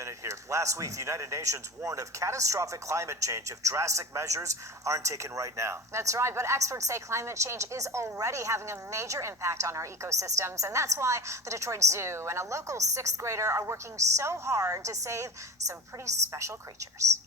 minute here. Last week, the United Nations warned of catastrophic climate change if drastic measures aren't taken right now. That's right, but experts say climate change is already having a major impact on our ecosystems, and that's why the Detroit Zoo and a local 6th grader are working so hard to save some pretty special creatures.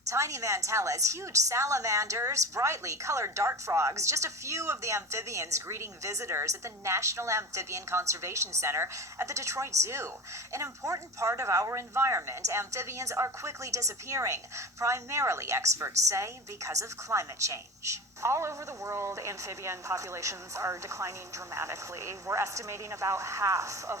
Tiny mantellas, huge salamanders, brightly colored dart frogs, just a few of the amphibians greeting visitors at the National Amphibian Conservation Center at the Detroit Zoo. An important part of our environment, amphibians are quickly disappearing, primarily, experts say, because of climate change. All over the world, amphibian populations are declining dramatically. We're estimating about half of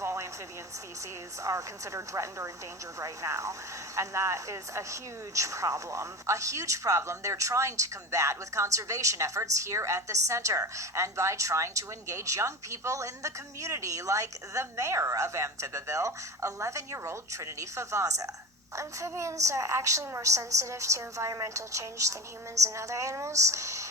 all amphibian species are considered threatened or endangered right now, and that is a huge problem. A huge problem they're trying to combat with conservation efforts here at the center, and by trying to engage young people in the community, like the mayor of Amphibiville, 11-year-old Trinity Favazza. Amphibians are actually more sensitive to environmental change than humans and other animals.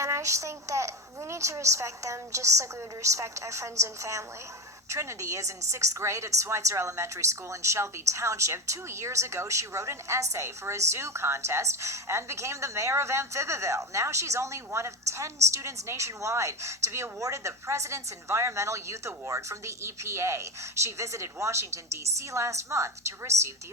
And I just think that we need to respect them just like we would respect our friends and family. Trinity is in 6th grade at Schweitzer Elementary School in Shelby Township. 2 years ago, she wrote an essay for a zoo contest and became the mayor of Amphibiville. Now she's only one of 10 students nationwide to be awarded the President's Environmental Youth Award from the EPA. She visited Washington, D.C. last month to receive the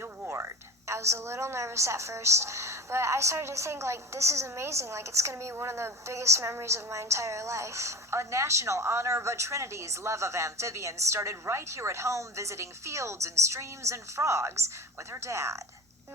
award. I was a little nervous at first, but I started to think, this is amazing. It's going to be one of the biggest memories of my entire life. A national honor, but Trinity's love of amphibians started right here at home, visiting fields and streams and frogs with her dad.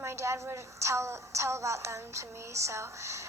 My dad would tell about them to me, so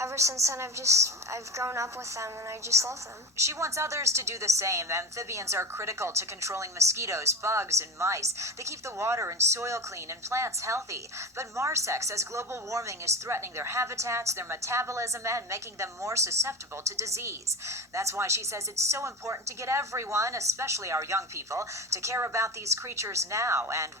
ever since then I've grown up with them and I just love them. She wants others to do the same. Amphibians are critical to controlling mosquitoes, bugs, and mice. They keep the water and soil clean and plants healthy. But Marsek says global warming is threatening their habitats, their metabolism, and making them more susceptible to disease. That's why she says it's so important to get everyone, especially our young people, to care about these creatures now and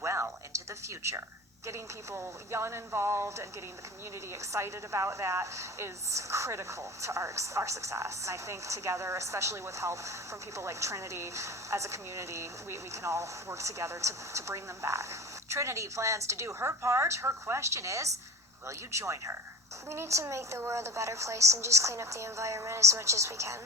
well into the future. Getting people young involved and getting the community excited about that is critical to our success. And I think together, especially with help from people like Trinity, as a community, we can all work together to bring them back. Trinity plans to do her part. Her question is, will you join her? We need to make the world a better place and just clean up the environment as much as we can.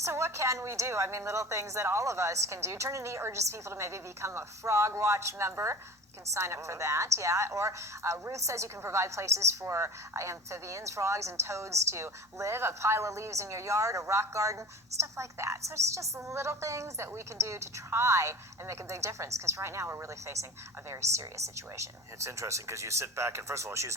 So what can we do? Little things that all of us can do. Trinity urges people to maybe become a Frog Watch member. You can sign up for that, yeah. Or Ruth says you can provide places for amphibians, frogs, and toads to live, a pile of leaves in your yard, a rock garden, stuff like that. So it's just little things that we can do to try and make a big difference, because right now we're really facing a very serious situation. It's interesting because you sit back and, first of all, she's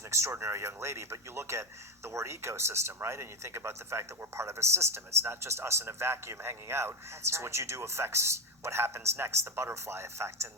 an extraordinary young lady, but you look at the word ecosystem, right? And you think about the fact that we're part of a system. It's not just us in a vacuum hanging out. That's right. So what you do affects what happens next, the butterfly effect. And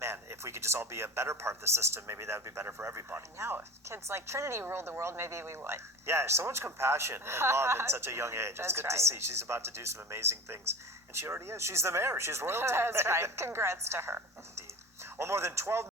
man, if we could just all be a better part of the system, maybe that would be better for everybody. I know. If kids like Trinity ruled the world, maybe we would. Yeah, so much compassion and love at such a young age. It's good right. to see. She's about to do some amazing things. And she already is. She's the mayor. She's royalty. That's right. Congrats to her. Indeed. Well, more than 12